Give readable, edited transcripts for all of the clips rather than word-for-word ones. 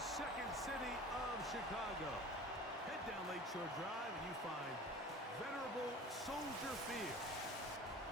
the second city of Chicago. Head down Lakeshore Drive and you find venerable Soldier Field,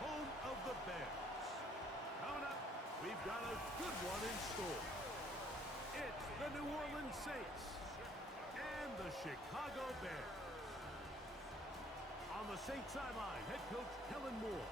home of the Bears. Coming up, we've got a good one in store. It's the New Orleans Saints and the Chicago Bears. On the Saints sideline, head coach Kellen Moore.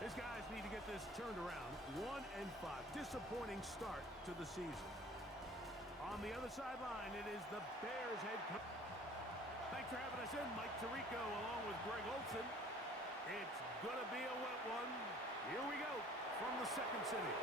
His guys need to get this turned around. 1-5. Disappointing start to the season. On the other sideline, it is the Bears head coach. Thanks for having us in, Mike Tirico, along with Greg Olson. It's going to be a wet one. Here we go from the second city.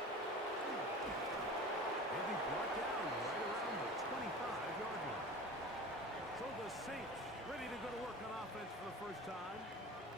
They'll be brought down right around the 25-yard line. So the Saints ready to go to work on offense for the first time.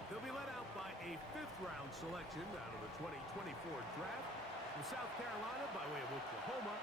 They'll be led out by a fifth-round selection out of the 2024 draft. From South Carolina by way of Oklahoma,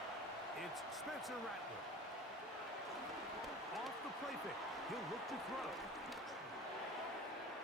it's Spencer Rattler. Off the play pick, he'll look to throw.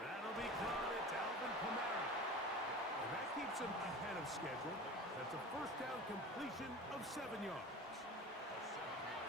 That'll be caught. It's Alvin Kamara. And that keeps him ahead of schedule. That's a first down completion of 7 yards.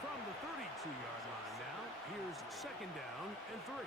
From the 32-yard line now, here's second down and 3.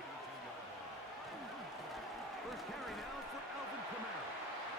First carry now for Alvin Kamara.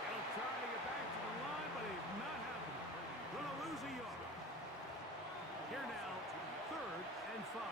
He'll try to get back to the line, but it's not happening. Going to lose a yard. Here now, 3rd and 5.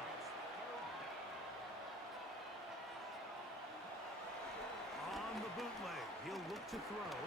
On the bootleg, he'll look to throw.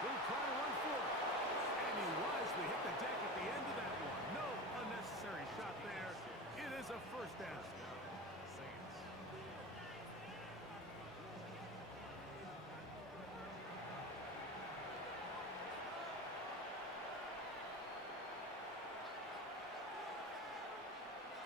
He'll try to run for it. And he wisely hit the deck at the end of that one. No unnecessary shot there. It is a first down.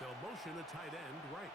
They'll motion a tight end right.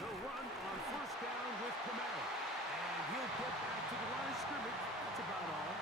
They'll run on first down with Kamara. And he'll get back to the line of scrimmage. That's about all.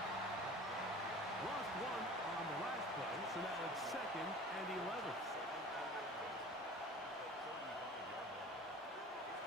Lost one on the last play, so now it's 2nd and 11.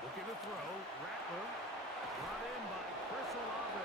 Looking to throw. Rattler brought in by Chris Olave.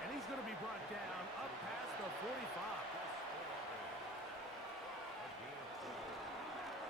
And he's going to be brought down up past the 45.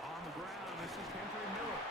On the ground, this is Kendre Miller.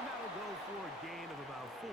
And that'll go for a gain of about 4.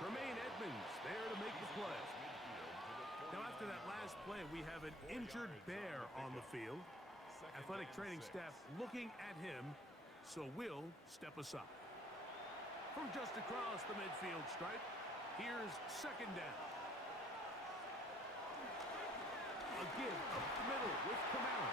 Tremaine Edmonds there to make the play. Now after that last play, we have an injured Bear on the field. Athletic training staff looking at him, so we'll step aside. From just across the midfield stripe, here's second down. A give up the middle with Kamara.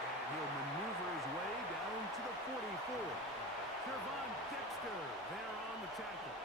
And he'll maneuver his way down to the 44. Trevon Dexter there on the tackle.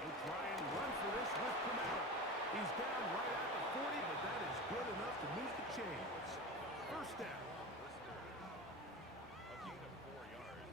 He'll try and run for this with Kamara. He's down right at the 40, but that is good enough to move the chains. First down. A gain of 4 yards.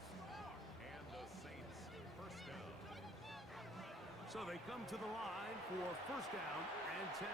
And the Saints first down. So they come to the line for first down and 10.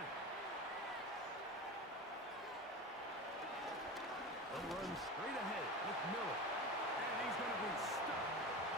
They'll run straight ahead with Miller. And he's going to be stuck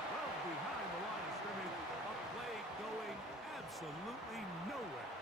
well behind the line of scrimmage. A play going absolutely nowhere.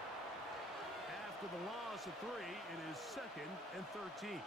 After the loss of 3, it is 2nd and 13.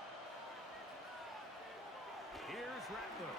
Here's Rattler.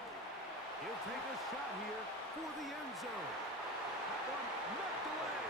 He'll take a shot here for the end zone. That one knocked away.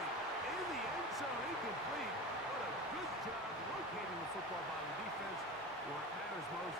In the end zone, incomplete. What a good job locating the football by the defense where it matters most.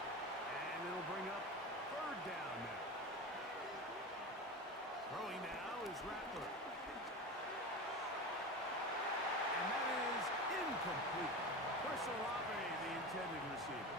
And it'll bring up 3rd down now. Throwing now is Rattler. And that is incomplete. Chris Olave, the intended receiver.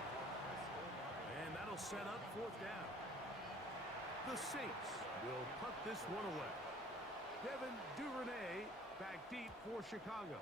And that'll set up 4th down. The Saints will punt this one away. Devin Duvernay back deep for Chicago.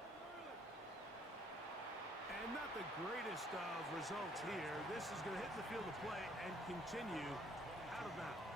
And not the greatest of results here. This is going to hit the field of play and continue out of bounds.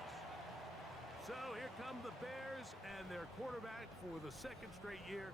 So here come the Bears and their quarterback for the 2nd straight year.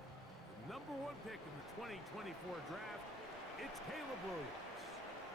The #1 pick in the 2024 draft. It's Caleb Williams.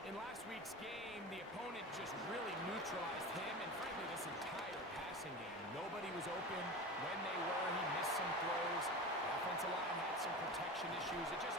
In last week's game, the opponent just really neutralized him and frankly this entire passing game. Nobody was open. When they were, he missed some throws. The offensive line had some protection issues. It just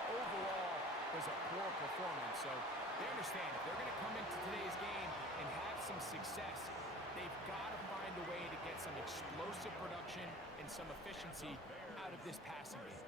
was a poor performance, so they understand if they're going to come into today's game and have some success, they've got to find a way to get some explosive production and some efficiency out of this passing game.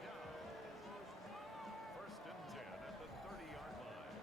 First and 10 at the 30-yard line.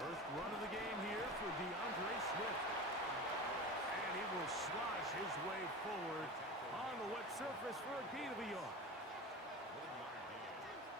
First run of the game here for DeAndre Swift. And he will slosh his way forward on the wet surface for a gain of a yard. 1 yard gain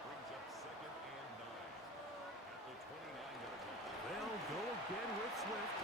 brings up second and 9 at the 29-yard line. They'll go again with Swift.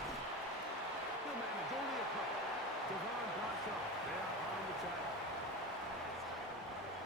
He'll manage only a couple. Devon Blanchard there on the tackle.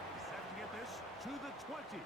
He's have to get this to the 20.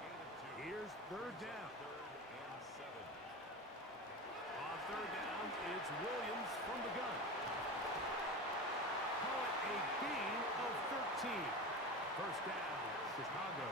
Here's third down. Third and 7. On third down, it's Williams from the gun. Call it a gain of 13. First down, Chicago.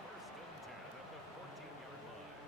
First and 10 at the 14-yard line.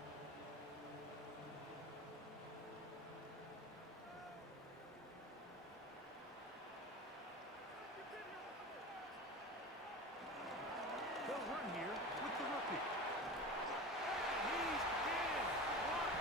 They'll run here with the rookie. And he's in. What a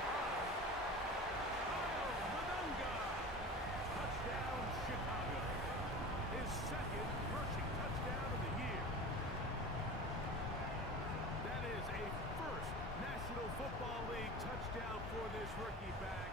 try. Kyle Manunga. Touchdown, Chicago. His second rushing touchdown of the year. That is a first National Football League touchdown for this rookie back.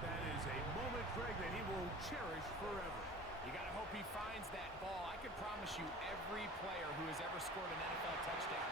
That is a moment, Greg, that he will cherish forever. You got to hope he finds that ball. I can promise you every player who has ever scored an NFL touchdown,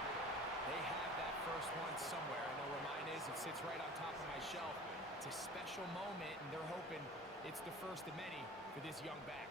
they have that first one somewhere. I know where mine is. It sits right on top of my shelf. It's a special moment, and they're hoping it's the first of many for this young back.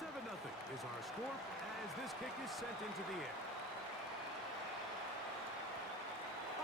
7-0 is our score as this kick is sent into the air.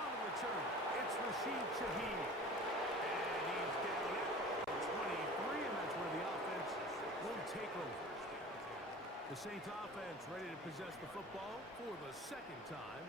On the return, it's Rashid Shaheed. And he's down at 23, and that's where the offense will take over. The Saints offense ready to possess the football for the second time.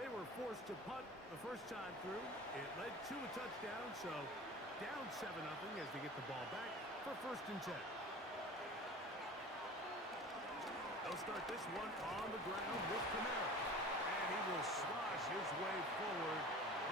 They were forced to punt the first time through. It led to a touchdown, so down 7-0 as they get the ball back for first and 10. They'll start this one on the ground with Kamara. And he will slosh his way forward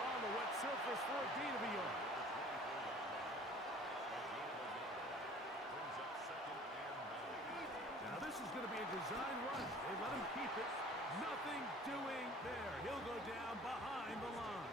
on the wet surface for a gain of a yard. Brings up second and 9. Now this is going to be a design run. They let him keep it. Nothing doing there. He'll go down behind the line.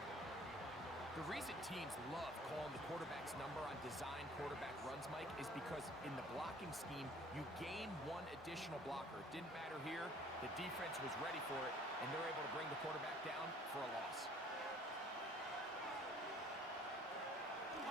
The reason teams love calling the quarterback's number on design quarterback runs, Mike, is because in the blocking scheme, you gain one additional blocker. It didn't matter here. The defense was ready for it, and they're able to bring the quarterback down for a loss.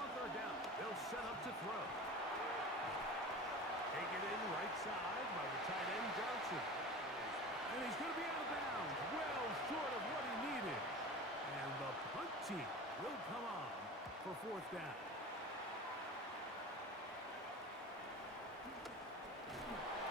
On third down, they'll set up to throw. Take it in right side by the tight end Johnson. And he's going to be out of bounds, well short of what he needed. And the punt team will come on for fourth down.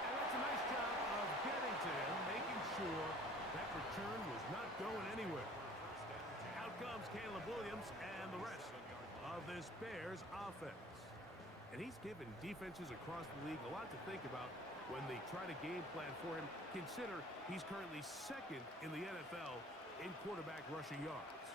And that's a nice job of getting to him, making sure that return was not going anywhere. Out comes Caleb Williams and the rest of this Bears offense. And he's given defenses across the league a lot to think about when they try to game plan for him. Consider he's currently second in the NFL in quarterback rushing yards.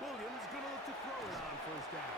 Williams going to look to throw it on first down.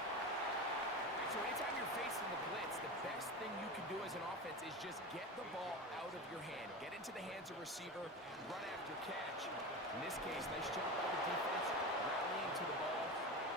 So anytime you're facing the blitz, the best thing you can do as an offense is just get the ball out of your hand. Get into the hands of receiver, run after catch. In this case, nice job by the defense, rallying to the ball.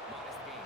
Modest gain.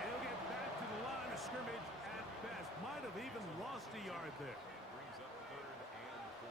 And he'll get back to the line of scrimmage at best. Might have even lost a yard there. Brings up third and 4.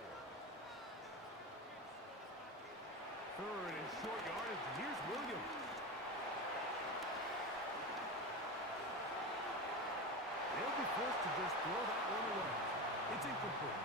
Third and short yardage. Here's Williams. They'll be forced to just throw that one away. It's incomplete.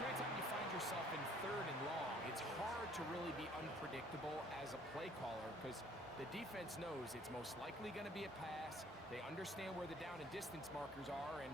So anytime you find yourself in third and long, it's hard to really be unpredictable as a play caller because the defense knows it's most likely going to be a pass. They understand where the down and distance markers are, and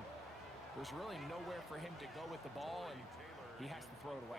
There's really nowhere for him to go with the ball, and he has to throw it away.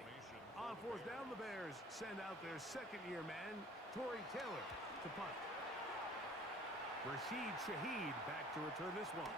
On fourth down, the Bears send out their second-year man, Tory Taylor, to punt. Rashid Shaheed back to return this one.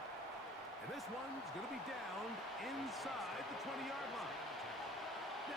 And this one's going to be down inside the 20-yard line.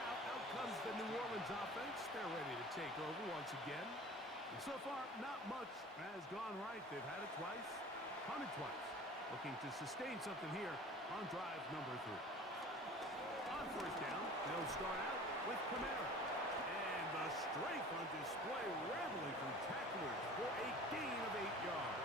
Now, out comes the New Orleans offense. They're ready to take over once again. And so far, not much has gone right. They've had it twice, punted twice. Looking to sustain something here on drive number 3. On first down, they'll start out with Kamara. And the strength on display, rambling through tacklers for a gain of 8 yards.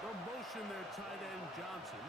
The motion there, tight end Johnson.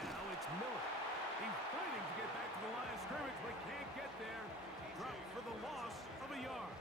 Now it's Miller. He's fighting to get back to the line of scrimmage, but can't get there. Dropped for the loss of a yard.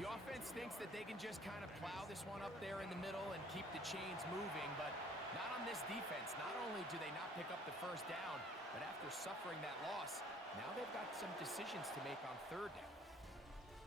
The offense thinks that they can just kind of plow this one up there in the middle and keep the chains moving, but not on this defense. Not only do they not pick up the first down, but after suffering that loss, now they've got some decisions to make on third down.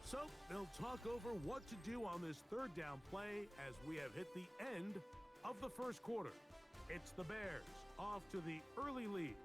So they'll talk over what to do on this third down play as we have hit the end of the first quarter. It's the Bears off to the early lead.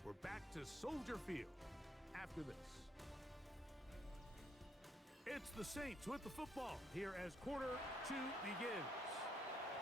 We're back to Soldier Field after this. It's the Saints with the football here as quarter 2 begins.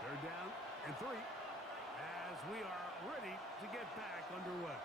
Third down and 3 as we are ready to get back underway.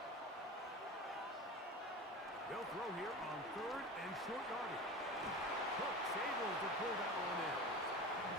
They'll throw here on third and short yardage. Cook's able to pull that one in.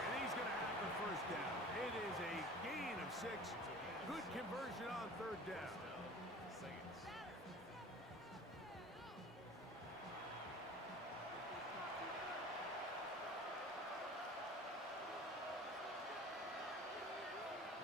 And he's going to have the first down. It is a gain of 6. Good conversion on third down.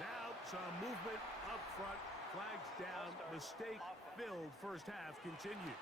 Now some movement up front. Flags down. Mistake-filled first half continues.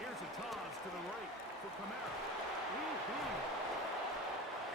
Here's a toss to the right for Kamara.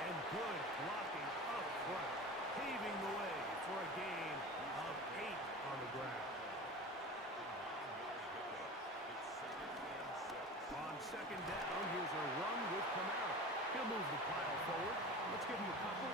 And good blocking up front, paving the way for a gain of 8 on the ground. On second down, here's a run with Kamara. He'll move the pile forward. Let's give him a couple.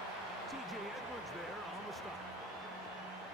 T.J. Edwards there on the stop.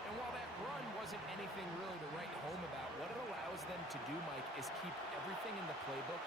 And while that run wasn't anything really to write home about, what it allows them to do, Mike, is keep everything in the playbook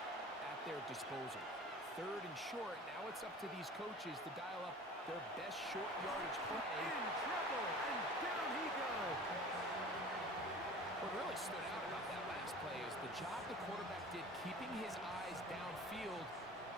at their disposal. Third and short, now it's up to these coaches to dial up their best short yardage play. In trouble, and down he goes. What really stood out about that last play is the job the quarterback did keeping his eyes downfield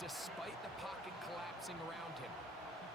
despite the pocket collapsing around him.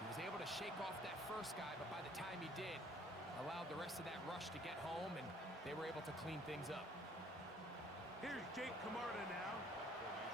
He was able to shake off that first guy, but by the time he did, allowed the rest of that rush to get home, and they were able to clean things up. Here's Jake Camarda now,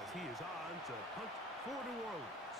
as he is on to punt for New Orleans.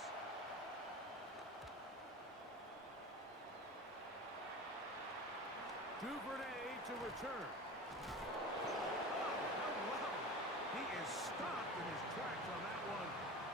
Duvernay to return. He is stopped in his tracks on that one.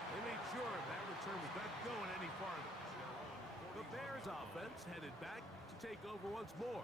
They made sure that return was not going any farther. The Bears offense headed back to take over once more.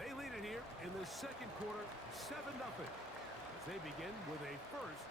They lead it here in the second quarter, 7-0, as they begin with a 1st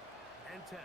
and 10.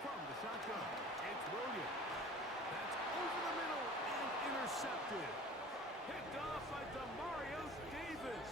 From the shotgun, it's Williams. That's over the middle and intercepted. Picked off by Demario Davis.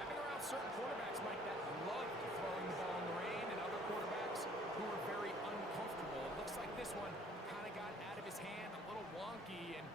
I've been around certain quarterbacks, Mike, that love throwing the ball in the rain, and other quarterbacks who are very uncomfortable. It looks like this one kind of got out of his hand, a little wonky, and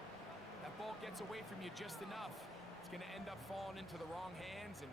that ball gets away from you just enough. It's going to end up falling into the wrong hands and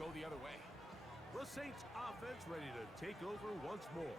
go the other way. The Saints offense ready to take over once more.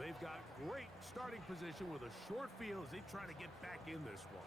They've got great starting position with a short field as they try to get back in this one.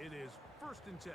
It is 1st and 10.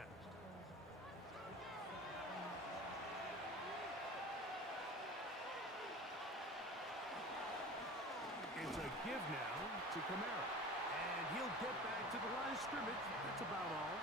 It's a give now to Kamara. And he'll get back to the line of scrimmage. That's about all.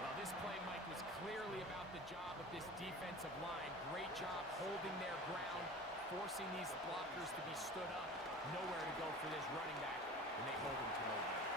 Well, this play, Mike, was clearly about the job of this defensive line. Great job holding their ground, forcing these blockers to be stood up. Nowhere to go for this running back, and they hold him to no gain.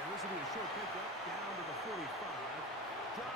And this will be a short pickup down to the 45. John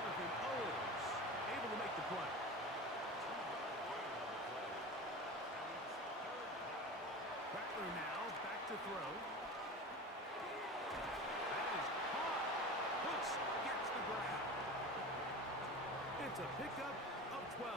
It's a pickup of 12.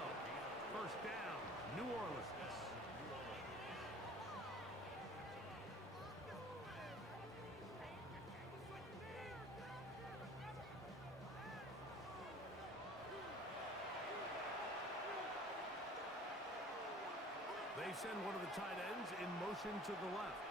First down, New Orleans. They send one of the tight ends in motion to the left.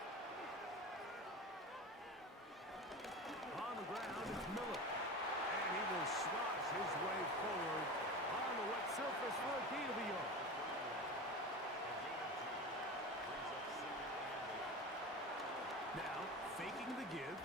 On the ground, it's Miller. And he will slosh his way forward on the wet surface for a gain of a yard. Now, faking the give.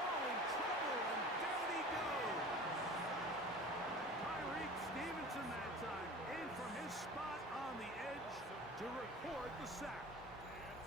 Oh, in trouble, and down he goes. Tyreek Stevenson that time, in from his spot on the edge to record the sack.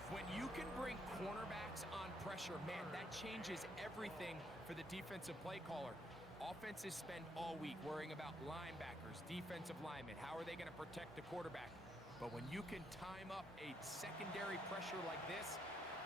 When you can bring cornerbacks on pressure, man, that changes everything for the defensive play caller. Offenses spend all week worrying about linebackers, defensive linemen. How are they going to protect the quarterback? But when you can time up a secondary pressure like this,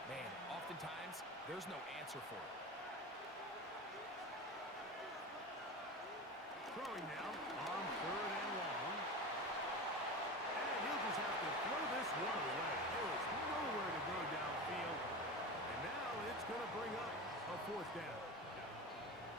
man, oftentimes there's no answer for it. Throwing now on 3rd and long. And he'll just have to throw this one away. There is nowhere to go downfield. And now it's going to bring up a 4th down.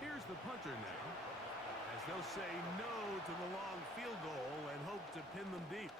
Here's the punter now, as they'll say no to the long field goal and hope to pin them deep.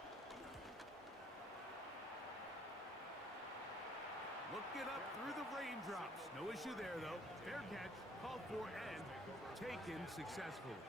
Looking up through the raindrops. No issue there, though. Fair catch, called for, and taken successfully.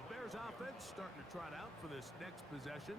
The Bears offense starting to trot out for this next possession.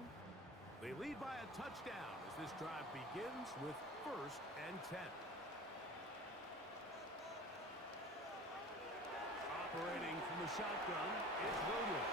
They lead by a touchdown as this drive begins with 1st and 10. Operating from the shotgun, it's Williams.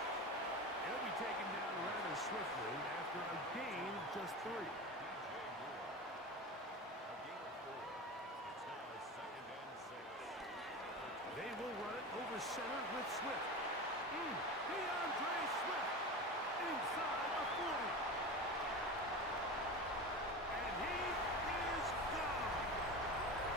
He'll be taken down rather swiftly after a gain of just 3. They will run it over center with Swift. DeAndre Swift inside the 40. And he is gone.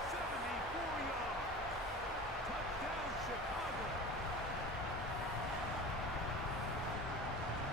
74 yards. Touchdown, Chicago.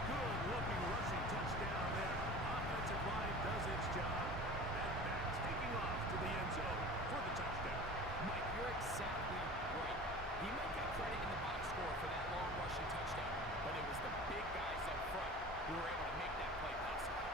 Good-looking rushing touchdown there. Offensive line does its job. And back taking off to the end zone for the touchdown. Mike, you're exactly right. He might get credit in the box score for that long rushing touchdown, but it was the big guys up front who were able to make that play possible.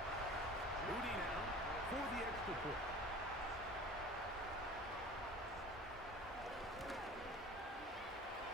Moody now for the extra point.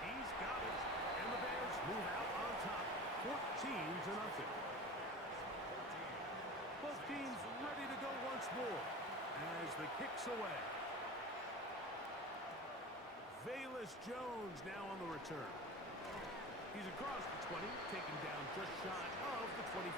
He's got it, and the Bears move out on top, 14-0. Both teams ready to go once more as the kick's away. Velus Jones now on the return. He's across the 20, taken down just shy of the 25.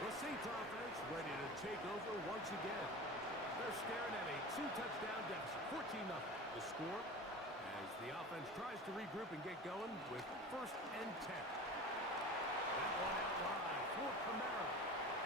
The Saints offense ready to take over once again. They're staring at a 2-touchdown deficit, 14-0. The score as the offense tries to regroup and get going with 1st and 10. That one out wide for Kamara.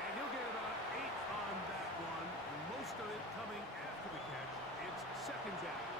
And he'll get about 8 on that one. Most of it coming after the catch. It's 2nd down.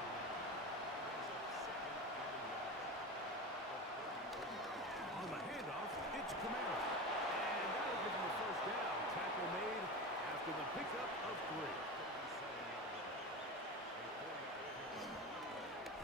On the handoff, it's Kamara. And that'll give him the 1st down. Tackle made after the pickup of 3.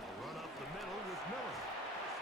A run up the middle with Miller.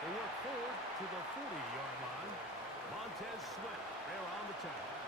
They work forward to the 40-yard line. Montez Sweat there on the tackle.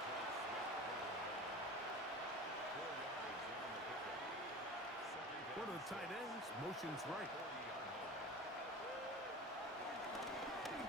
One of the tight ends motions right.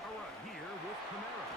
A run here with Kamara.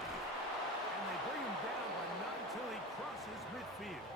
And they bring him down, but not until he crosses midfield.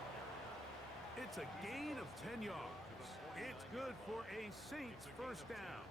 It's a gain of 10 yards. It's good for a Saints 1st down.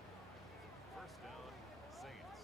1st down, Saints.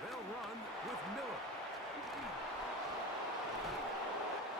They'll run with Miller.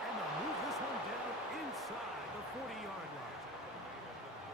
And they'll move this one down inside the 40-yard line.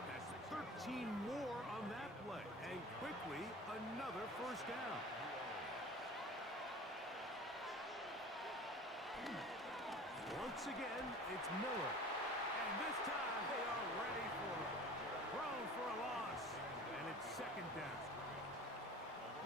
That's 13 more on that play. And quickly, another 1st down. Once again, it's Miller. And And this time they are ready for it. Thrown for a loss. And it's second down.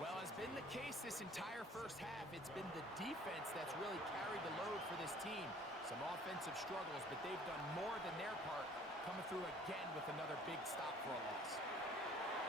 Well, as been the case this entire first half, it's been the defense that's really carried the load for this team. Some offensive struggles, but they've done more than their part, coming through again with another big stop for a loss.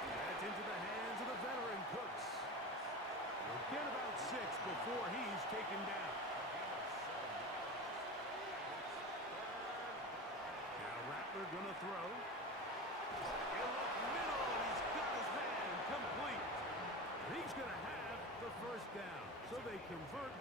That's into the hands of the veteran Cooks. He'll get about 6 before he's taken down. Now Rattler gonna throw. He'll look middle, and he's got his man complete. He's gonna have the first down, so they convert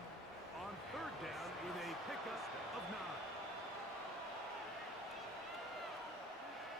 on third down with a pickup of 9.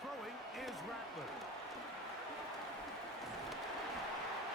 Throwing is Rattler.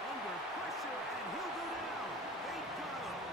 Under pressure, and he'll go down. They got him.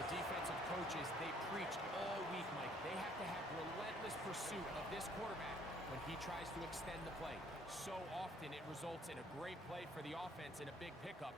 The defensive coaches, they preached all week, Mike. They have to have relentless pursuit of this quarterback when he tries to extend the play. So often it results in a great play for the offense and a big pickup.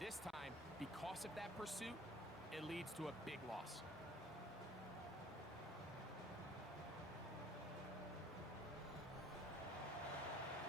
This time, because of that pursuit, it leads to a big loss.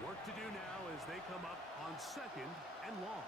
Work to do now as they come up on 2nd and long.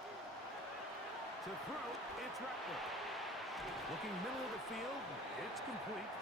To throw, it's Rattler. Looking middle of the field, it's complete.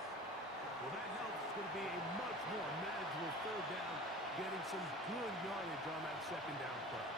Well, that helps. It's going to be a much more manageable third down, getting some good yardage on that second down play.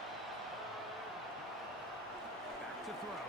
Back to throw.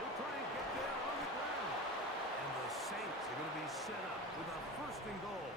He'll try and get there on the ground. And the Saints are going to be set up with a 1st and goal.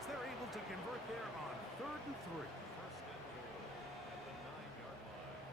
So they're able to convert there on 3rd and 3. First and goal at the 9-yard line.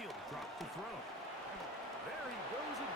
He'll drop to throw. There he goes, and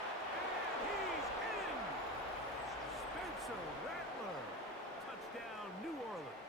he's in! Spencer Rattler. Touchdown, New Orleans.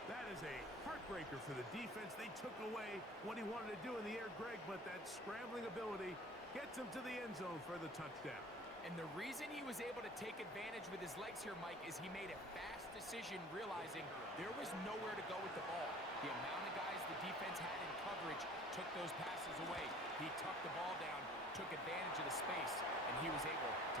That is a heartbreaker for the defense. They took away what he wanted to do in the air, Greg, but that scrambling ability gets him to the end zone for the touchdown. And the reason he was able to take advantage with his legs here, Mike, is he made a fast decision realizing there was nowhere to go with the ball. The amount of guys the defense had in coverage took those passes away. He tucked the ball down, took advantage of the space, and he was able to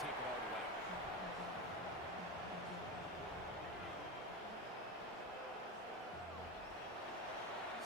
take it all the way.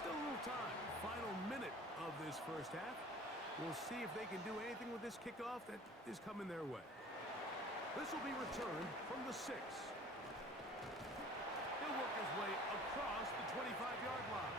Still a little time. Final minute of this first half. We'll see if they can do anything with this kickoff that is coming their way. This will be returned from the 6. He'll work his way across the 25-yard line.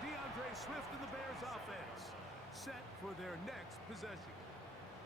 DeAndre Swift and the Bears offense set for their next possession.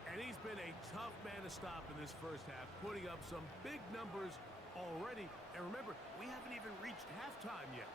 And he's been a tough man to stop in this first half, putting up some big numbers already. And remember, we haven't even reached halftime yet.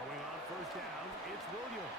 Going on first down, it's Williams.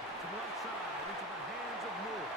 To the left side, into the hands of Moore.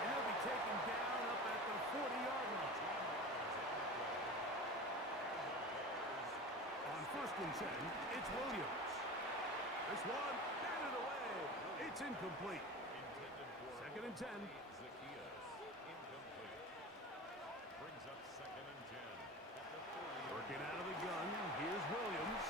And he'll be taken down up at the 40-yard line. On 1st and 10, it's Williams. This one, batted away. It's incomplete. 2nd and 10. Zacchaeus, incomplete. Brings up 2nd and 10 at the 30. Working out of the gun, here's Williams.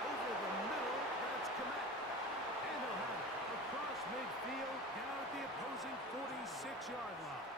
Over the middle, that's Kmet. And he'll have it across midfield, down at the opposing 46-yard line.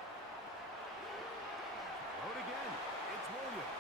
Throw it again. It's Williams.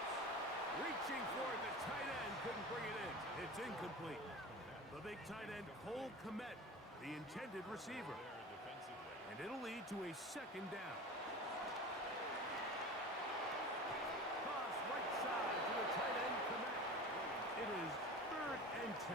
Reaching for it, the tight end couldn't bring it in. It's incomplete. The big tight end, Cole Kmet, the intended receiver. There defensively. And it'll lead to a 2nd down. Toss right side to the tight end, Kmet. It is 3rd and 10.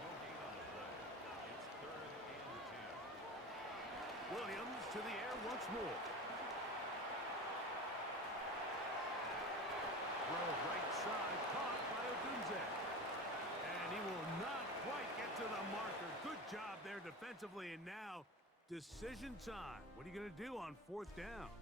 No gain on the play. It's 3rd and 10. Williams to the air once more. Throw right side, caught by Odunze. And he will not quite get to the marker. Good job there defensively, and now decision time. What are you going to do on 4th down?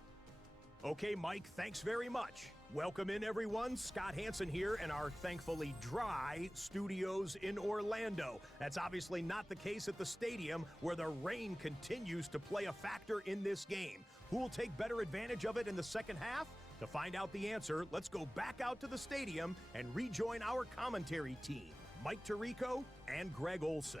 Okay, Mike, thanks very much. Welcome in, everyone. Scott Hansen here in our thankfully dry studios in Orlando. That's obviously not the case at the stadium, where the rain continues to play a factor in this game. Who will take better advantage of it in the second half? To find out the answer, let's go back out to the stadium and rejoin our commentary team, Mike Tirico and Greg Olson.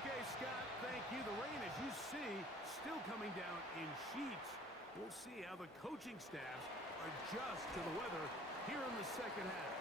Okay, Scott, thank you. The rain, as you see, still coming down in sheets. We'll see how the coaching staffs adjust to the weather here in the second half.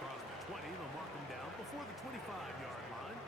Across the 20, they'll mark them down before the 25-yard line.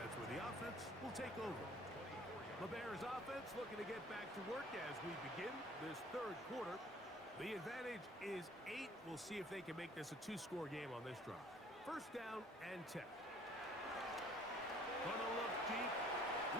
That's where the offense will take over. The Bears offense looking to get back to work as we begin this third quarter. The advantage is 8. We'll see if they can make this a 2-score game on this drive. First down and 10. Gonna look deep,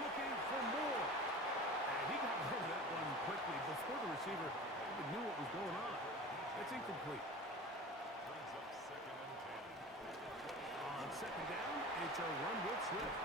looking for more. And he got rid of that one quickly before the receiver even knew what was going on. That's incomplete. Brings up second and 10. On second down, it's a run with Swift.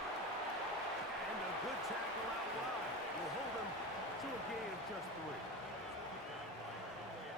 And a good tackle out wide will hold them to a gain of just 3.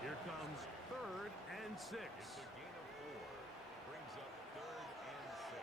Here comes third and 6. It's a gain of 4. Brings up third and 6.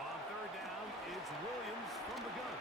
On third down, it's Williams from the gun.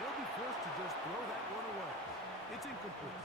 He'll be forced to just throw that one away. It's incomplete.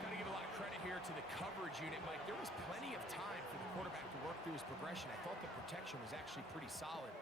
Got to give a lot of credit here to the coverage unit, Mike. There was plenty of time for the quarterback to work through his progression. I thought the protection was actually pretty solid.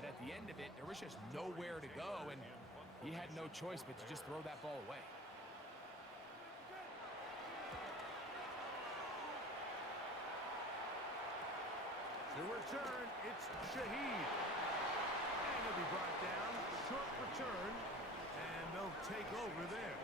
But at the end of it, there was just nowhere to go, and he had no choice but to just throw that ball away. To return, it's Shaheed. And he'll be brought down. Short return. And they'll take over there.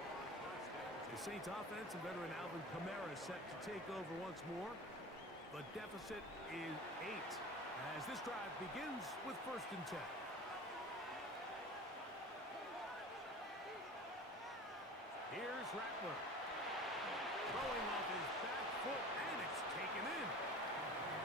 The Saints offense and veteran Alvin Kamara set to take over once more. The deficit is 8 as this drive begins with first and 10. Here's Rattler. Throwing off his back foot, and it's taken in.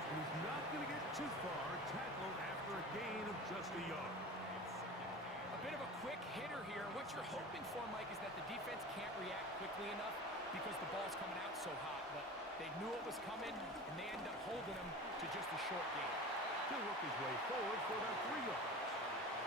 He's not going to get too far, tackled after a gain of just a yard. A bit of a quick hitter here. What you're hoping for, Mike, is that the defense can't react quickly enough because the ball's coming out so hot. But they knew it was coming, and they end up holding him to just a short gain. He'll work his way forward for about 3 yards.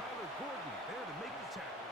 Tyler Gordon there to make the tackle.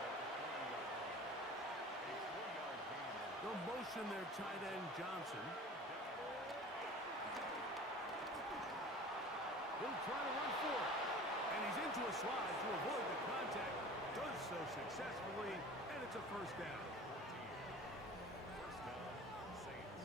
They'll motion their tight end Johnson. He'll try to run for it. And he's into a slide to avoid the contact. Does so successfully, and it's a first down. First down, Saints.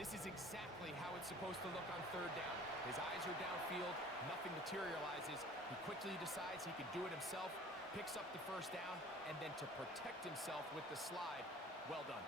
This is exactly how it's supposed to look on third down. His eyes are downfield, nothing materializes. He quickly decides he can do it himself, picks up the first down, and then to protect himself with the slide, well done.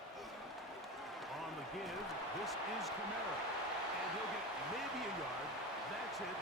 On the give, this is Kamara. And he'll get maybe a yard. That's it.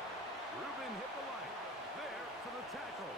Ruben Hippolyte there for the tackle.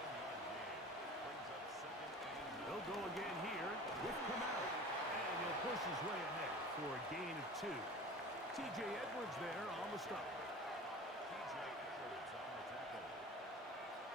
1-yard gain. Brings up second and 9. He'll go again here with Kamara. And he'll push his way ahead for a gain of 2. T.J. Edwards there on the stop. T.J. Edwards on the tackle.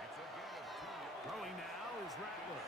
It's a gain of 2 yards. Throwing now is Rattler.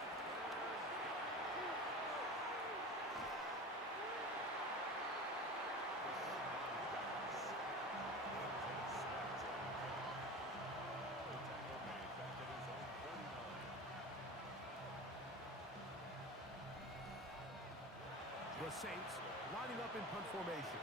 The Saints lining up in punt formation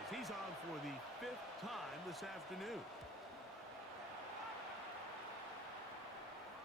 as he's on for the 5th time this afternoon.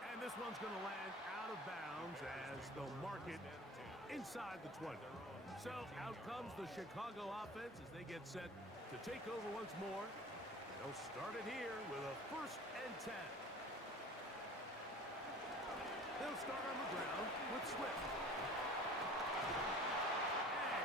And this one's going to land out of bounds as they'll mark it inside the 20. So out comes the Chicago offense as they get set to take over once more. They'll start it here with a first and 10. They'll start on the ground with Swift. And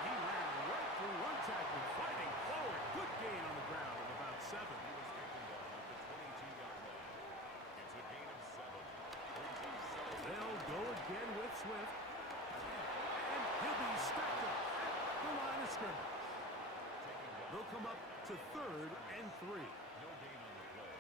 again with Swift. And he'll be stacked up at the line of scrimmage. They'll come up to 3rd and 3. No gain on the play.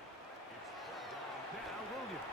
It's third down. Now Williams.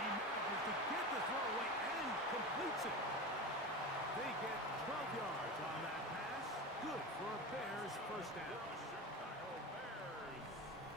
He manages to get the throw away and completes it. They get 12 yards on that pass. Good for a Bears first down. Chicago Bears.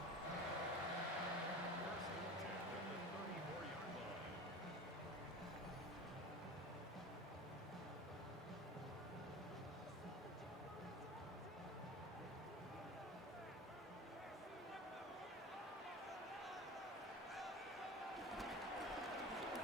First and 10 at the 34-yard line.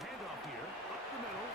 Handoff here, up the middle.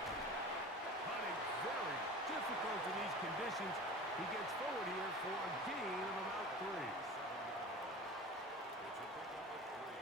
Hunting very difficult in these conditions. He gets forward here for a gain of about 3. It's a pickup of 3.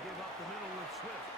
Give up the middle with Swift.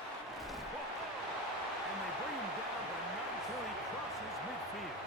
Whoa. And they bring him down, but not until he crosses midfield.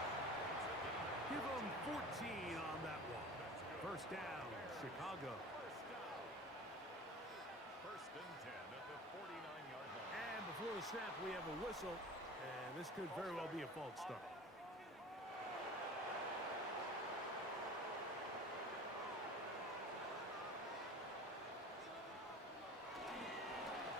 Give him 14 on that one. First down, Chicago. First and 10 at the 49-yard line. And before the snap, we have a whistle. And this could very well be a false start.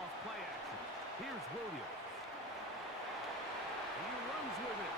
Off play action. Here's Williams. He runs with it.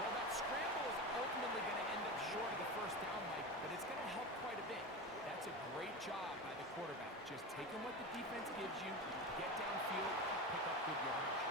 Well, that scramble is ultimately going to end up short of the first down, Mike, but it's going to help quite a bit. That's a great job by the quarterback. Just taking what the defense gives you, get downfield, pick up good yardage.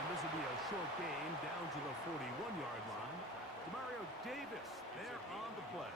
And this will be a short gain down to the 41-yard line. Demario Davis there on the play.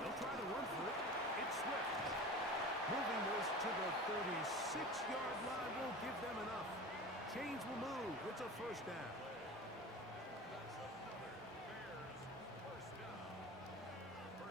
They'll try to run for it. It's Swift. Moving this to the 36-yard line will give them enough. Chains will move. It's a first down.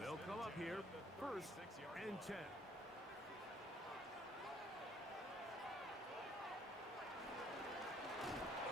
They'll come up here, 1st and 10.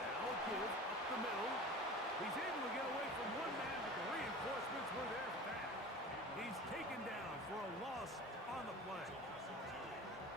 Now give up the middle. He's able to get away from one man, but the reinforcements were there fast. He's taken down for a loss on the play.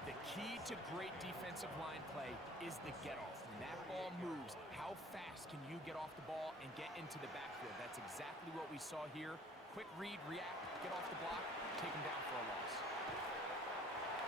The key to great defensive line play is the get-off. When that ball moves, how fast can you get off the ball and get into the backfield? That's exactly what we saw here. Quick read, react, get off the block, take him down for a loss.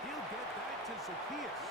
He'll get that to Zacchaeus.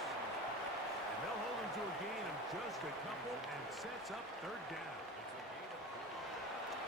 And they'll hold him to a gain of just a couple and sets up 3rd down.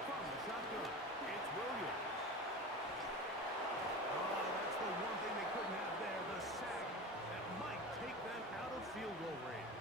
From the shotgun, it's Williams. Oh, that's the one thing they couldn't have there, the sack that might take them out of field goal range.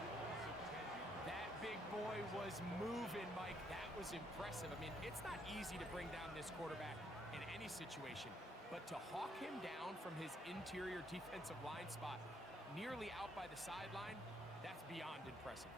That big boy was moving, Mike. That was impressive. I mean, it's not easy to bring down this quarterback in any situation, but to hawk him down from his interior defensive line spot nearly out by the sideline, that's beyond impressive.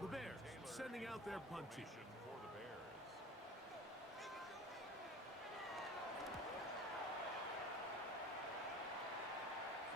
The Bears sending out their punt team. For the Bears.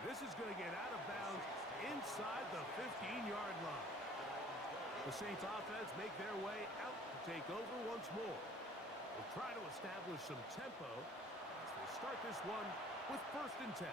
This is going to get out of bounds inside the 15-yard line. The Saints offense make their way out to take over once more. They'll try to establish some tempo as they start this one with 1st and 10.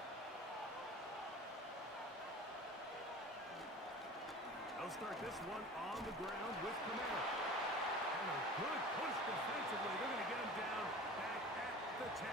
They'll start this one on the ground with Kamara. And a good push defensively. They're going to get him down back at the 10.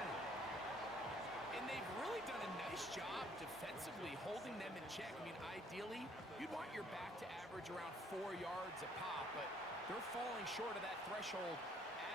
And they've really done a nice job defensively holding them in check. I mean, ideally, you'd want your back to average around 4 yards a pop, but they're falling short of that threshold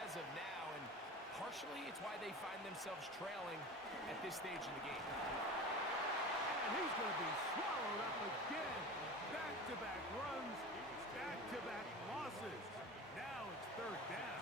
as of now, and partially it's why they find themselves trailing at this stage in the game. And he's going to be swallowed up again. Back-to-back runs, back-to-back losses. Now it's 3rd down.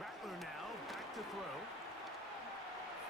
Rattler now back to throw.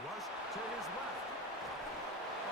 Flush to his left.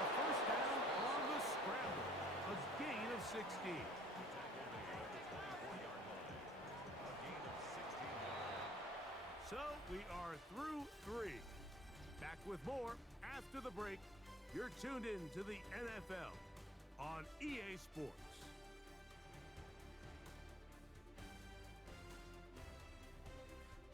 A first down on the scramble. A gain of 16. So we are through 3. Back with more after the break. You're tuned in to the NFL on EA Sports.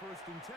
first and 10.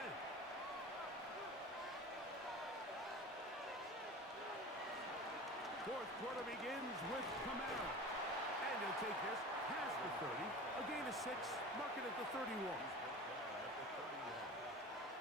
Fourth quarter begins with Kamara. And he'll take this past the 30. A gain of 6, mark it at the 31.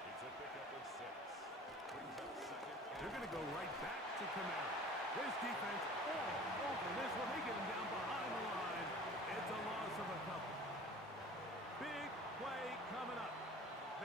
It's a pickup of 6. Brings up second. They're going to go right back to Kamara. This defense all over this one. They get him down behind the line. It's a loss of a couple. Big play coming up.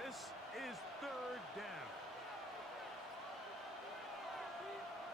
This is third down.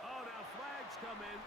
Oh, now flags come in.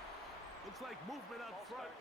Looks like movement up front.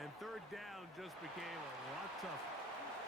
And third down just became a lot tougher.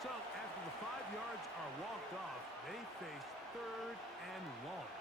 So after the 5 yards are walked off, they face third and long.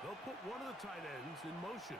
They'll put one of the tight ends in motion.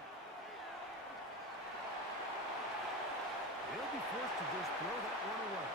They'll be forced to just throw that one away.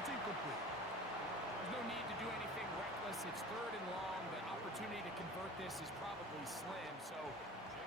It's incomplete. There's no need to do anything reckless. It's third and long. The opportunity to convert this is probably slim. So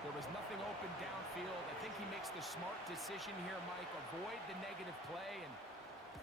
there was nothing open downfield. I think he makes the smart decision here, Mike. Avoid the negative play and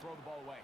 throw the ball away.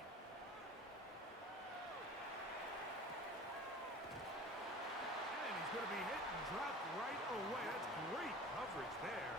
And he's going to be hit and dropped right away. That's great coverage there.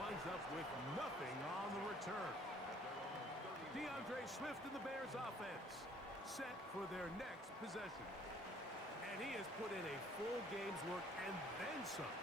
Winds up with nothing on the return. DeAndre Swift and the Bears offense set for their next possession. And he has put in a full game's work and then some.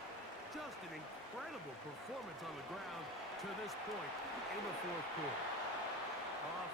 Just an incredible performance on the ground to this point in the fourth quarter.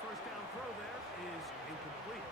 First down throw there is incomplete.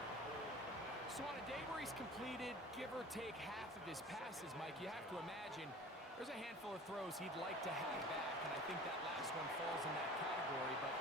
So on a day where he's completed, give or take half of his passes, Mike, you have to imagine there's a handful of throws he'd like to have back, and I think that last one falls in that category. But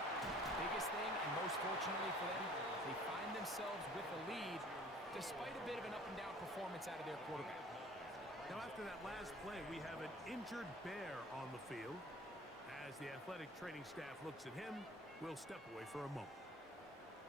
biggest thing, and most fortunately for them, they find themselves with a lead despite a bit of an up-and-down performance out of their quarterback. Now, after that last play, we have an injured Bear on the field. As the athletic training staff looks at him, we'll step away for a moment.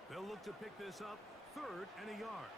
They'll look to pick this up, third and a yard.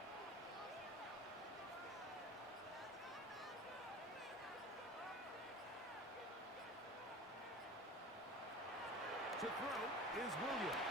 To throw is Williams.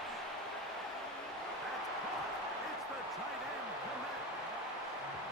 That's caught. It's the tight end, Komet.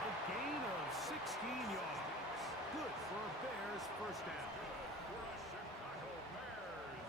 A gain of 16 yards. Good for a Bears first down. For the Chicago Bears.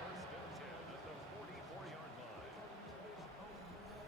First and 10 at the 44-yard line.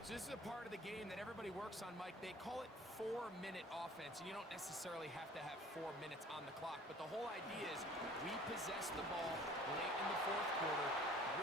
So this is a part of the game that everybody works on, Mike. They call it 4-minute offense, and you don't necessarily have to have 4 minutes on the clock. But the whole idea is we possess the ball late in the fourth quarter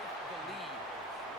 with the lead.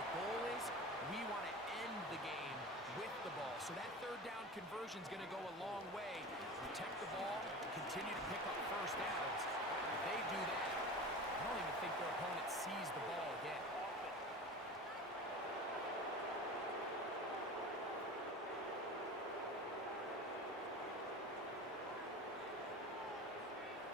The goal is we want to end the game with the ball. So that third down conversion is going to go a long way. Protect the ball, continue to pick up first downs. If they do that, I don't even think their opponent sees the ball again.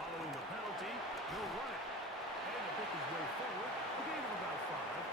Following the penalty, he'll run it. And he'll pick his way forward. A gain of about 5.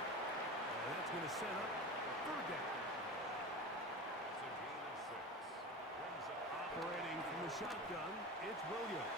And that's going to set up third down. It's a gain of 6. Brings up Operating from the shotgun, it's Williams.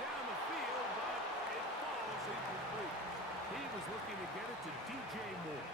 Down the field, but it falls incomplete. He was looking to get it to DJ Moore.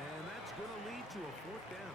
And that's going to lead to a fourth down.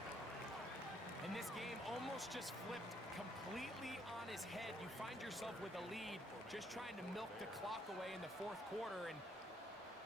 And this game almost just flipped completely on his head. You find yourself with a lead, just trying to milk the clock away in the fourth quarter, and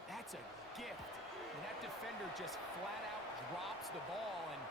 that's a gift. And that defender just flat out drops the ball, and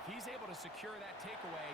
if he's able to secure that takeaway,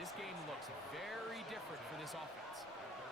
this game looks very different for this offense.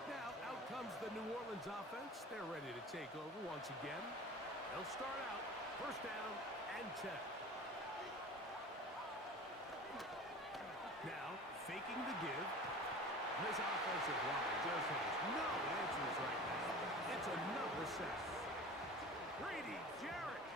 Now, out comes the New Orleans offense. They're ready to take over once again. They'll start out first down and 10. Now, faking the give. This offensive line just has no answers right now. It's another sack. Grady Jarrett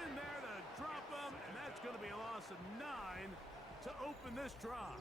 in there to drop him, and that's going to be a loss of 9 to open this drive.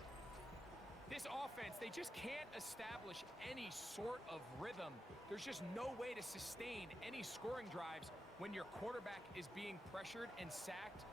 This offense, they just can't establish any sort of rhythm. There's just no way to sustain any scoring drives when your quarterback is being pressured and sacked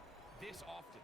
this often.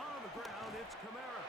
On the ground, it's Kamara.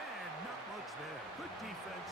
And not much there. Good defense.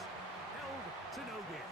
held to no gain.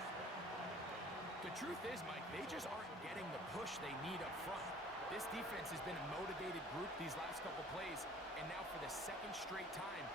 The truth is, Mike, they just aren't getting the push they need up front. This defense has been a motivated group these last couple plays, and now for the second straight time,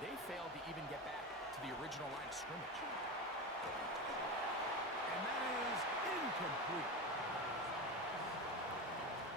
they failed to even get back to the original line of scrimmage. And that is incomplete.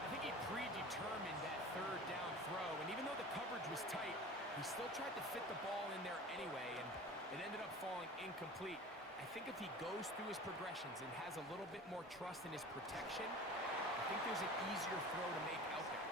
I think he predetermined that third down throw, and even though the coverage was tight, he still tried to fit the ball in there anyway, and it ended up falling incomplete. I think if he goes through his progressions and has a little bit more trust in his protection, I think there's an easier throw to make out there.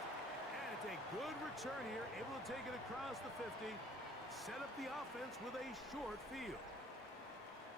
And it's a good return here, able to take it across the 50, set up the offense with a short field.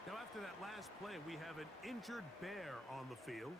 Now after that last play, we have an injured Bear on the field.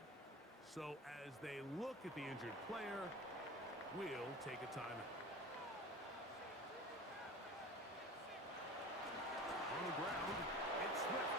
So as they look at the injured player, we'll take a timeout. On the ground, it's Swift.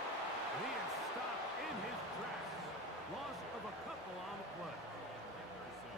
He is stopped in his tracks. Loss of a couple on the play.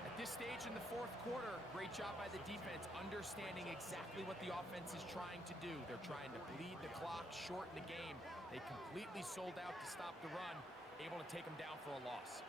At this stage in the fourth quarter, great job by the defense, understanding exactly what the offense is trying to do. They're trying to bleed the clock, shorten the game. They completely sold out to stop the run, able to take them down for a loss.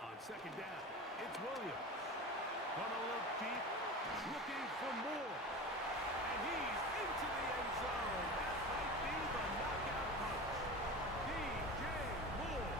On second down, it's Williams. Gonna look deep, looking for more. And he's into the end zone. That might be the knockout punch. DJ Moore,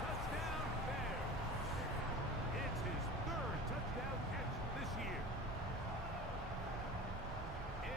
touchdown Bears. It's his third touchdown catch this year.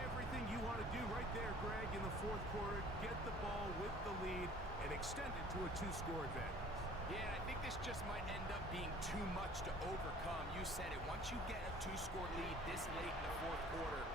Everything you want to do right there, Greg, in the fourth quarter, get the ball with the lead and extend it to a two-score advantage. Yeah, I think this just might end up being too much to overcome. You said it. Once you get a two-score lead this late in the fourth quarter,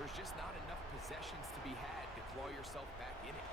there's just not enough possessions to be had to claw yourself back in it.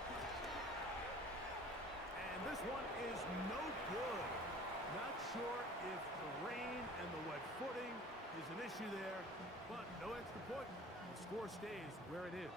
And this one is no good. Not sure if the rain and the wet footing is an issue there, but no extra point. The score stays where it is.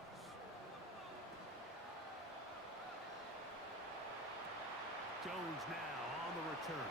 Jones now on the return.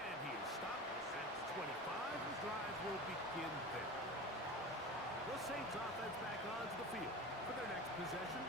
And he is stopped at 25. The drive will begin there. The Saints offense back onto the field for their next possession.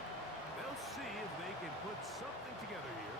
They'll see if they can put something together here,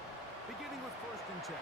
beginning with 1st and 10.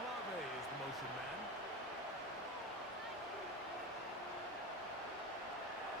Olave is the motion man.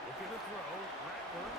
Looking to throw. Rattler.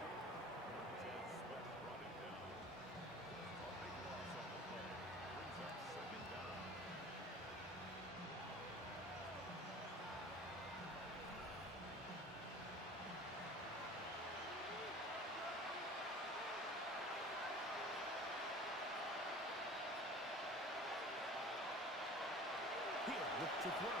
He'll look to throw.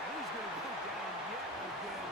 And he's going to go down yet again.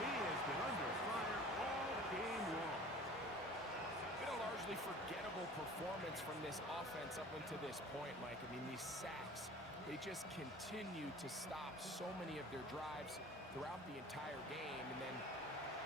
He has been under fire all game long. Been a largely forgettable performance from this offense up until this point, Mike. I mean, these sacks, they just continue to stop so many of their drives throughout the entire game. And then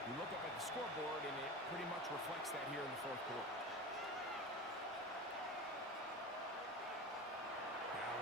you look up at the scoreboard, and it pretty much reflects that here in the fourth quarter.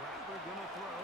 Rattler gonna throw.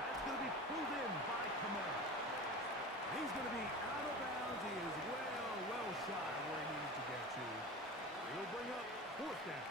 That's gonna be pulled in by Kamara. He's gonna be out of bounds. He is well shy of where he needs to get to. It'll bring up 4th down.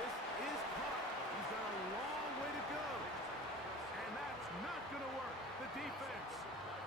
This is caught. He's got a long way to go. And that's not gonna work. The defense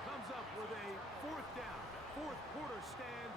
comes up with a 4th down, fourth quarter stand,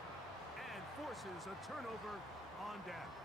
and forces a turnover on downs.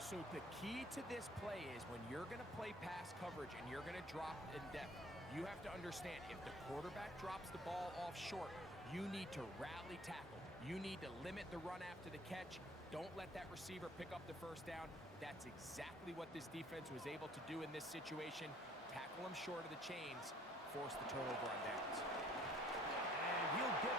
So the key to this play is when you're going to play pass coverage and you're going to drop in depth, you have to understand if the quarterback drops the ball off short, you need to rally tackle. You need to limit the run after the catch. Don't let that receiver pick up the 1st down. That's exactly what this defense was able to do in this situation. Tackle him short of the chains, force the turnover on downs. And he'll get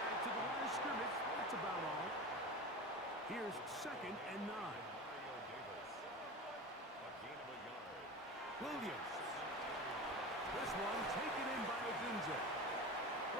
back to the line of scrimmage. That's about all. Here's 2nd and 9. Williams. This one taken in by Odunze.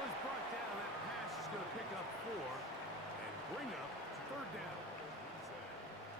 Was brought down. That pass is going to pick up 4 and bring up 3rd down.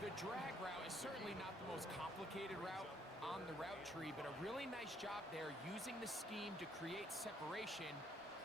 The drag route is certainly not the most complicated route on the route tree, but a really nice job there using the scheme to create separation.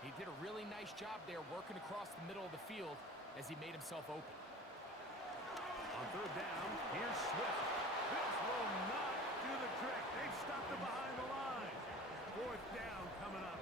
He did a really nice job there working across the middle of the field as he made himself open. On third down, here's Swift. This will not do the trick. They've stopped him behind the line. Fourth down coming up.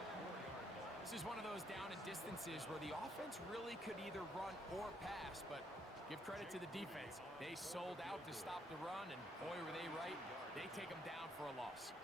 This is one of those down and distances where the offense really could either run or pass, but give credit to the defense. They sold out to stop the run, and boy, were they right. They take them down for a loss.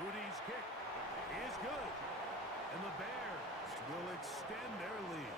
Moody's kick is good. And the Bears will extend their lead.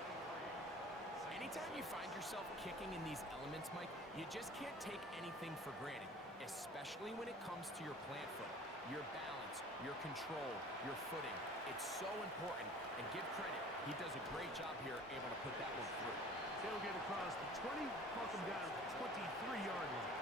Anytime you find yourself kicking in these elements, Mike, you just can't take anything for granted, especially when it comes to your plant foot, your balance, your control, your footing. It's so important, and give credit. He does a great job here, able to put that one through. They'll get across the 20, mark them down at the 23-yard line.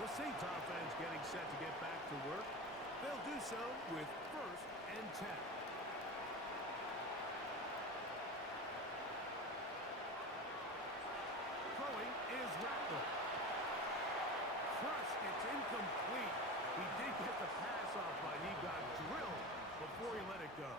The Saints offense getting set to get back to work. They'll do so with 1st and 10. Throwing is Rattler. Crushed, it's incomplete. He did get the pass off, but he got drilled before he let it go.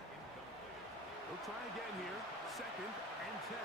He'll try again here, 2nd and 10.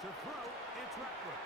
To throw, it's Rattler.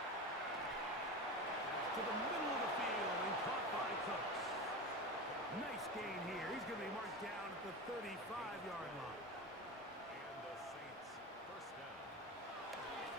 To the middle of the field and caught by Cooks. Nice gain here. He's going to be marked down at the 35-yard line. And the Saints, first down.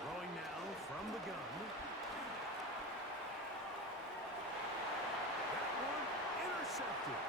Throwing now from the gun. That one intercepted.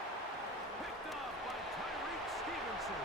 Picked off by Tyreek Stevenson.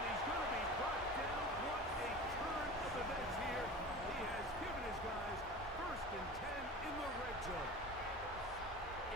And he's going to be brought down. What a turn of events here. He has given his guys 1st and 10 in the red zone.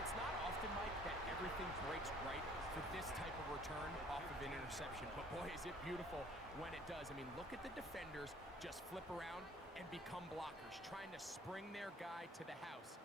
It's not often, Mike, that everything breaks right for this type of return off of an interception. But boy, is it beautiful when it does. I mean, look at the defenders just flip around and become blockers, trying to spring their guy to the house.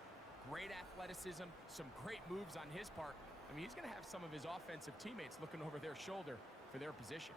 Great athleticism, some great moves on his part. I mean, he's going to have some of his offensive teammates looking over their shoulder for their position.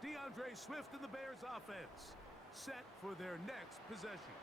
DeAndre Swift and the Bears offense set for their next possession.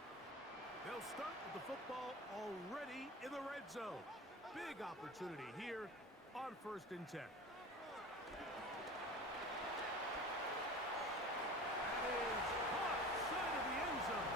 They'll start with the football already in the red zone. Big opportunity here on 1st and 10. That is caught side of the end zone.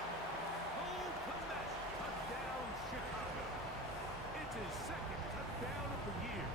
Cole Kmet, touchdown Chicago. It's his 2nd touchdown of the year.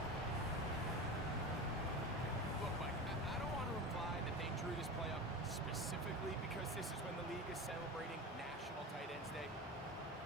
Look, Mike, I don't want to imply that they drew this play up specifically because this is when the league is celebrating National Tight Ends Day.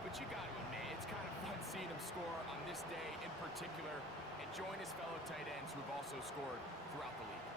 But you got to admit, it's kind of fun seeing him score on this day in particular and join his fellow tight ends who've also scored throughout the league.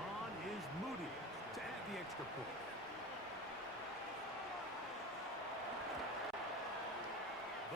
On is Moody to add the extra point.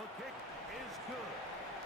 The kick is good.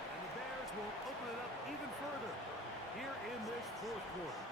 And the Bears will open it up even further here in this 4th quarter.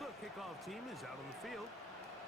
The kickoff team is out on the field,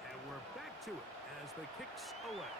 and we're back to it as the kick's away.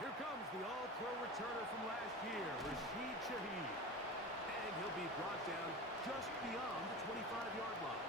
Here comes the all-pro returner from last year, Rashid Shaheed. And he'll be brought down just beyond the 25-yard line.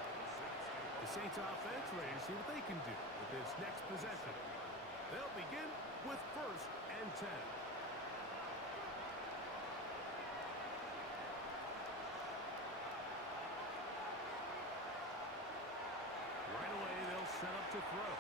The Saints offense ready to see what they can do with this next possession. They'll begin with 1st and 10. Right away, they'll set up to throw.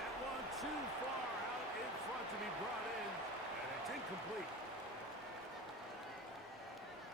That one too far out in front to be brought in, and it's incomplete.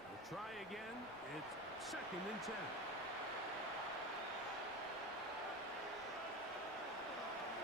We'll try again. It's 2nd and 10.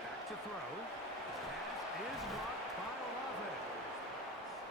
Back to throw. Pass is blocked by Olave.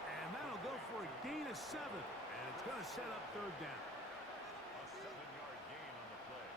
And that'll go for a gain of 7, and it's going to set up 3rd down. A 7-yard gain on the play.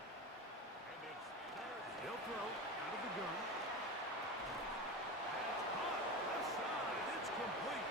And it's They'll throw out of the gun. That's caught. Left side. It's complete.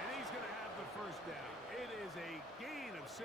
And he's going to have the 1st down. It is a gain of 6.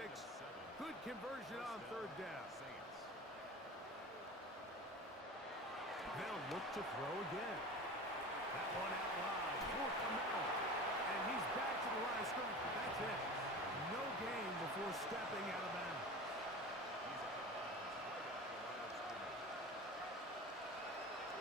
Good conversion on 3rd down. Saints. They'll look to throw again. That one out wide for Kamara. And he's back to the line of scrimmage. That's it. No gain before stepping out of bounds.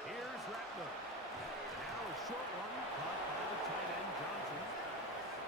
Here's Rattler. Now a short one caught by the tight end Johnson.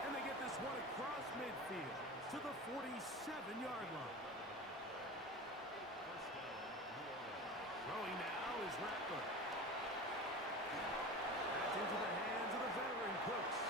And they get this one across midfield to the 47-yard line. Throwing now is Rattler. That's into the hands of the veteran Cooks.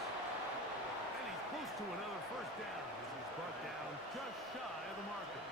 And he's close to another first down as he's brought down just shy of the marker.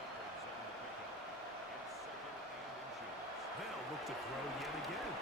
They'll look to throw yet again.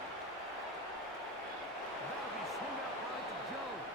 That'll be swung out wide to Jones.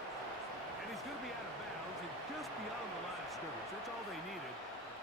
And he's going to be out of bounds and just beyond the line of scrimmage. That's all they needed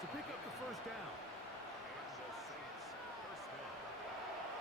to pick up the first down.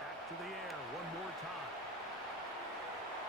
Back to the air one more time.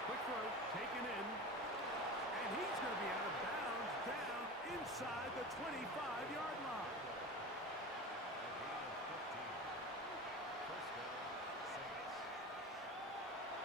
Quick throw, taken in. And he's going to be out of bounds down inside the 25-yard line.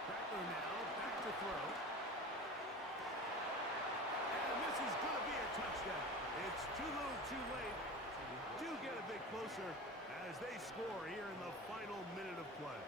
Rattler now back to throw. And this is going to be a touchdown. It's too little too late. Do get a bit closer as they score here in the final minute of play.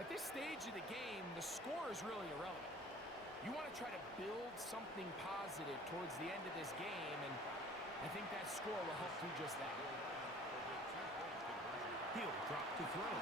At this stage of the game, the score is really irrelevant. You want to try to build something positive towards the end of this game, and I think that score will help do just that. He'll drop to throw.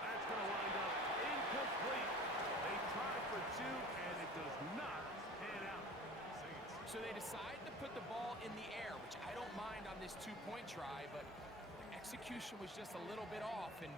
That's going to wind up incomplete. They tried for two, and it does not pan out. So they decide to put the ball in the air, which I don't mind on this two-point try, but their execution was just a little bit off, and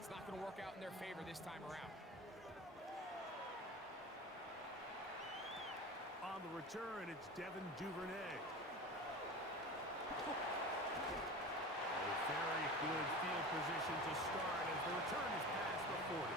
it's not going to work out in their favor this time around. On the return, it's Devin Duvernay. A very good field position to start as the return is past the 40.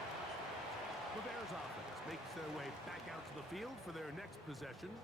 The Bears offense makes their way back out to the field for their next possession.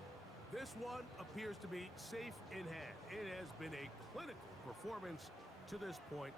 This one appears to be safe in hand. It has been a clinical performance to this point.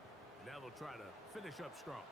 Now they'll try to finish up strong.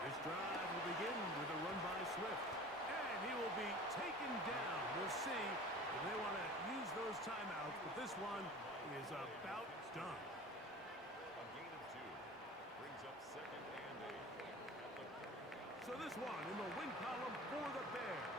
This drive will begin with a run by Swift. And he will be taken down. We'll see if they want to use those timeouts, but this one is about done. A gain of 2 brings up 2nd and 8. So this one in the win column for the Bears.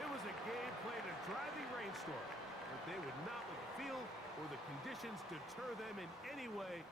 It was a game played a driving rainstorm, but they would not let the field or the conditions deter them in any way.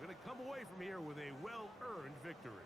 They're going to come away from here with a well-earned victory.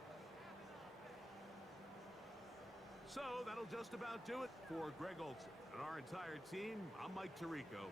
So that'll just about do it for Greg Olsen and our entire team. I'm Mike Tirico.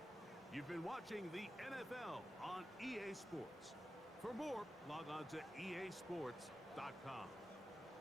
You've been watching the NFL on EA Sports. For more, log on to easports.com.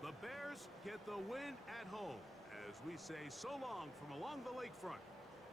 The Bears get the win at home as we say so long from along the lakefront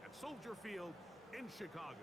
at Soldier Field in Chicago.